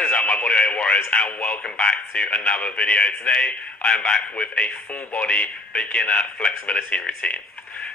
What is up, my bodyweight warriors, and welcome back to another video. Today I am back with a full body beginner flexibility routine.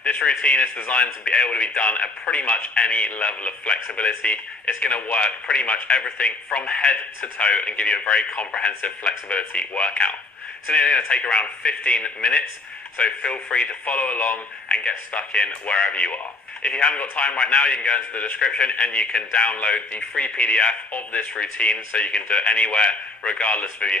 This routine is designed to be able to be done at pretty much any level of flexibility. It's going to work pretty much everything from head to toe and give you a very comprehensive flexibility workout. It's only going to take around 15 minutes, so feel free to follow along and get stuck in wherever you are. If you haven't got time right now, you can go into the description and you can download the free PDF of this routine so you can do it anywhere, regardless of if you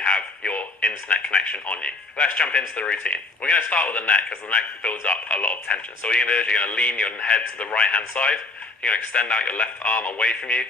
have your internet connection on you. Let's jump into the routine. We're going to start with the neck because the neck builds up a lot of tension. So what you're going to do is you're going to lean your head to the right-hand side. You're going to extend out your left arm away from you.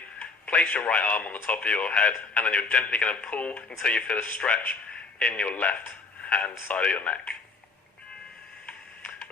Place your right arm on the top of your head, and then you're gently going to pull until you feel a stretch in your left-hand side of your neck.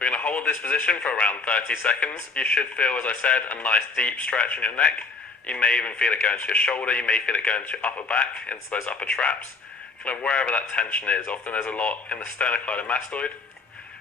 We're going to hold this position for around 30 seconds. You should feel, as I said, a nice deep stretch in your neck. You may even feel it going to your shoulder. You may feel it going to your upper back, into those upper traps. Kind of wherever that tension is. Often there's a lot in the sternocleidomastoid,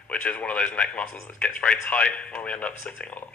which is one of those neck muscles that gets very tight when we end up sitting a lot.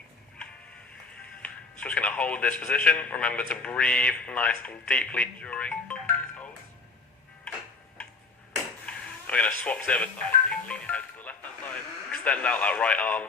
So we're just going to hold this position. Remember to breathe nice and deeply during these holds. We're going to swap to the other side. So you can lean your head to the left-hand side, extend out that right arm,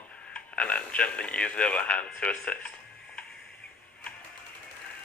and then gently use the other hand to assist.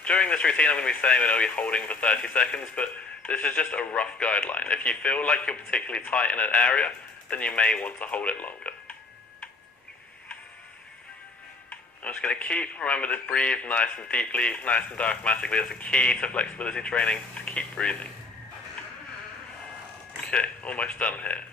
During this routine, I'm going to be saying we're going to be holding for 30 seconds, but this is just a rough guideline. If you feel like you're particularly tight in an area, then you may want to hold it longer. I'm just going to remember to breathe nice and deeply, nice and diaphragmatically. That's a key to flexibility training, to keep breathing. Okay, almost done here.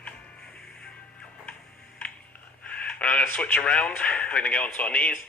I'm going to switch around. We're going to go onto our knees,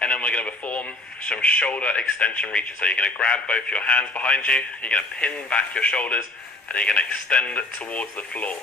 and then we're going to perform some shoulder extension reaches. So you're going to grab both your hands behind you, you're going to pin back your shoulders, and you're going to extend towards the floor.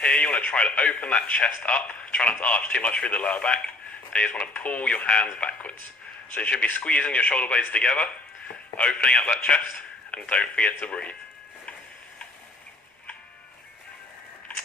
Here you want to try to open that chest up, try not to arch too much through the lower back, and you just want to pull your hands backwards. So you should be squeezing your shoulder blades together, opening up that chest, and don't forget to breathe.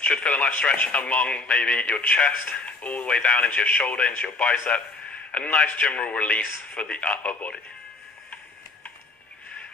Should feel a nice stretch among maybe your chest, all the way down into your shoulder, into your bicep. A nice general release for the upper body.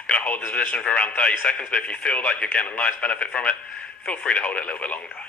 I'm going to hold this position for around 30 seconds, but if you feel like you're getting a nice benefit from it, feel free to hold it a little bit longer.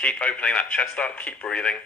Keep opening that chest up, keep breathing.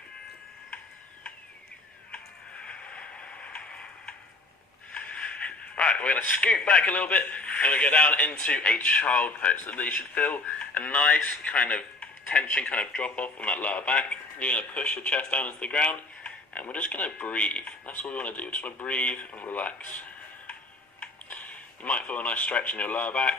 Right, we're going to scoot back a little bit and we go down into a child pose. So you should feel a nice kind of tension kind of drop off on that lower back. You're going to push your chest down into the ground and we're just going to breathe. That's what we want to do. Just want to breathe and relax. You might feel a nice stretch in your lower back.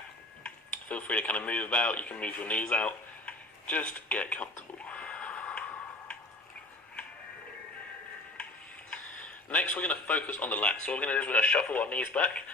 Feel free to kind of move about. You can move your knees out. Just get comfortable. Next, we're going to focus on the lats. So what we're going to do is we're going to shuffle our knees back,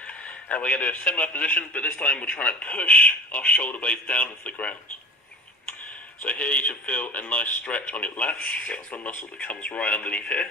and we're going to do a similar position, but this time we're trying to push our shoulder blades down into the ground. So here you should feel a nice stretch on your lats. So that's the muscle that comes right underneath here.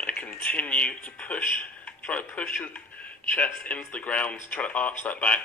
And continue to push. Try to push your chest into the ground. Try to arch that back.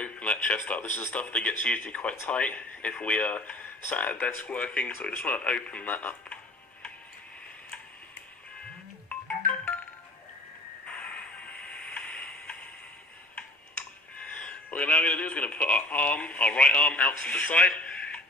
Open that chest up. This is stuff that gets usually quite tight if we are sat at a desk working. So we just want to open that up. What we're now going to do is we're going to put our right arm out to the side,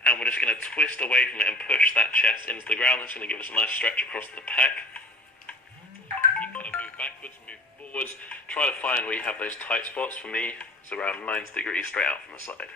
and we're just going to twist away from it and push that chest into the ground. That's going to give us a nice stretch across the pec. You can kind of move backwards, move forwards. Try to find where you have those tight spots. For me, it's around 90 degrees straight out from the side.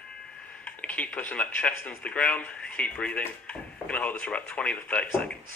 And keep pushing that chest into the ground. Keep breathing. I'm going to hold this for about 20 to 30 seconds.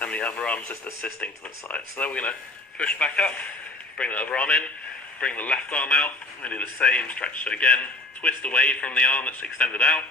And the other arm's just assisting to the side. So then we're going to push back up. Bring the other arm in, bring the left arm out, and do the same stretch. So again, twist away from the arm that's extended out,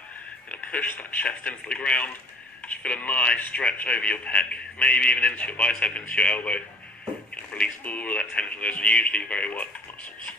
and push that chest into the ground. Just feel a nice stretch over your pec, maybe even into your bicep, into your elbow. Kind of release all of that tension. Those are usually very worked muscles.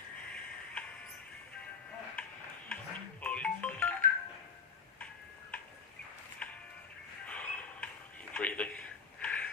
Keep breathing.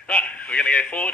Right, we're going to go forward,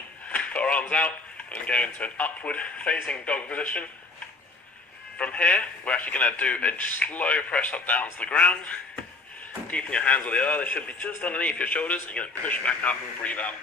put our arms out, and go into an upward facing dog position. From here, we're actually going to do a slow press up down to the ground. Keeping your hands where they are, they should be just underneath your shoulders. You're going to push back up and breathe out.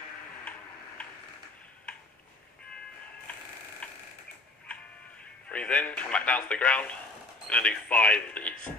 Breathe in, come back down to the ground. I'm going to do 5 of these.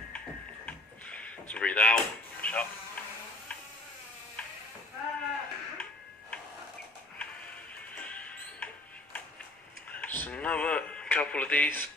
So breathe out, push up. Just another couple of these.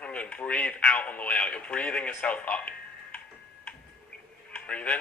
Remember, breathe out on the way out. You're breathing yourself up. Breathe in.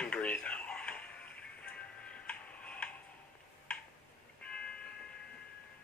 And breathe out.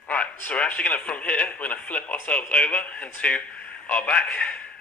Right, so we're actually going to, from here, we're going to flip ourselves over into our back.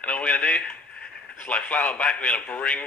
And all we're going to do is lie flat on our back. We're going to bring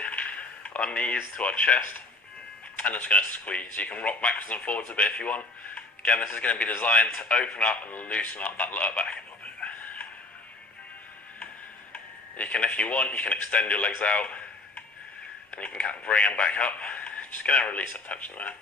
our knees to our chest. And just going to squeeze. You can rock backwards and forwards a bit if you want. Again, this is going to be designed to open up and loosen up that lower back a little bit. You can, if you want, you can extend your legs out. And you can kind of bring them back up. Just going to release that tension there.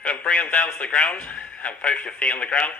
We're going to bring them down to the ground. And both your feet on the ground.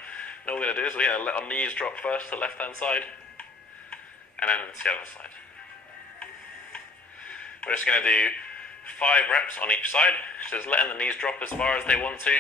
And all we're going to do is we're going to let our knees drop first to the left-hand side. And then to the other side. We're just going to do 5 reps on each side, just letting the knees drop as far as they want to,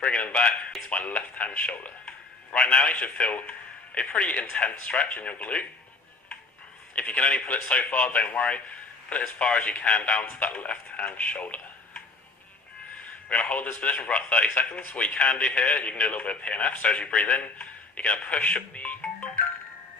bringing them back to my left-hand shoulder. Right now you should feel a pretty intense stretch in your glute. If you can only pull it so far, don't worry, put it as far as you can down to that left-hand shoulder. We're going to hold this position for about 30 seconds. What you can do here, you can do a little bit of PNF, so as you breathe in, you're going to push your knee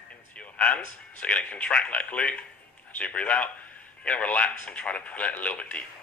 into your hands, so you're going to contract that glute. As you breathe out, you're going to relax and try to pull it a little bit deeper.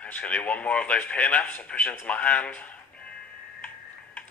I'm just going to do one more of those PNFs. So push into my hand.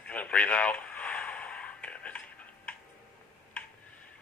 I'm going to breathe out. Get a bit deeper.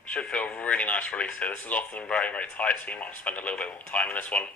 Should feel a really nice release here. This is often very, very tight, so you might spend a little bit more time in this one.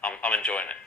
I'm enjoying it.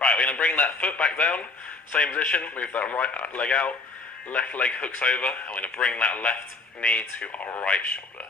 Right, we're going to bring that foot back down. Same position. Move that right leg out. Left leg hooks over, and we're going to bring that left knee to our right shoulder.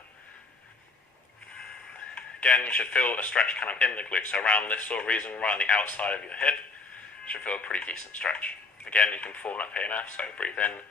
Again, you should feel a stretch kind of in the glute, so around this sort of region, right on the outside of your hip, you should feel a pretty decent stretch. Again, you can perform that PNF, so breathe in,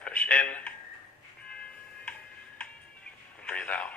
push in, and breathe out.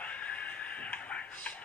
Relax.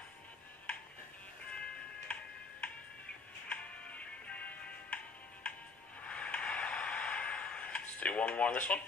Let's do one more on this one.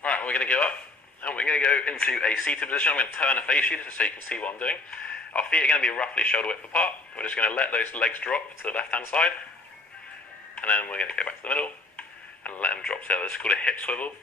Right, we're going to go up, and we're going to go into a seated position. I'm going to turn a face sheet so you can see what I'm doing. Our feet are going to be roughly shoulder width apart. We're just going to let those legs drop to the left-hand side, and then we're going to go back to the middle and let them drop together. This is called a hip swivel.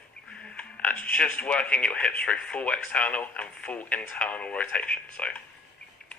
And it's just working your hips through full external and full internal rotation. So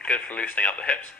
good for loosening up the hips.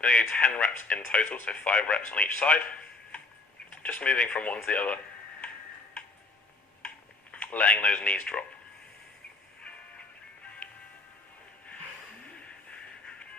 We're going to do 10 reps in total, so 5 reps on each side. Just moving from one to the other, letting those knees drop.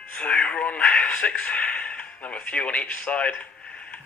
So we're on 6, another few on each side.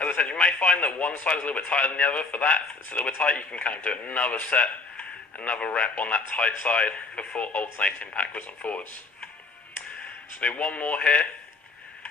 As I said, you may find that one side is a little bit tighter than the other. For that, if it's a little bit tight, you can kind of do another set, another rep on that tight side before alternating backwards and forwards. So do one more here,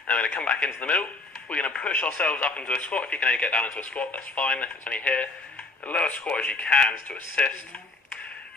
and we're going to come back into the middle. We're going to push ourselves up into a squat. If you can only get down into a squat, that's fine. If it's only here, the lower squat as you can to assist.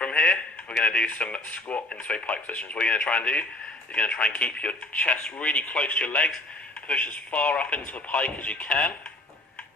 From here, we're going to do some squat into a pike position. So what you're going to try and do is you're going to try and keep your chest really close to your legs, push as far up into a pike as you can.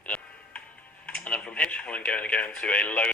And then from here, we're going to go into a low.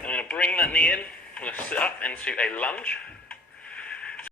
I'm going to bring that knee in. I'm going to sit up into a lunge.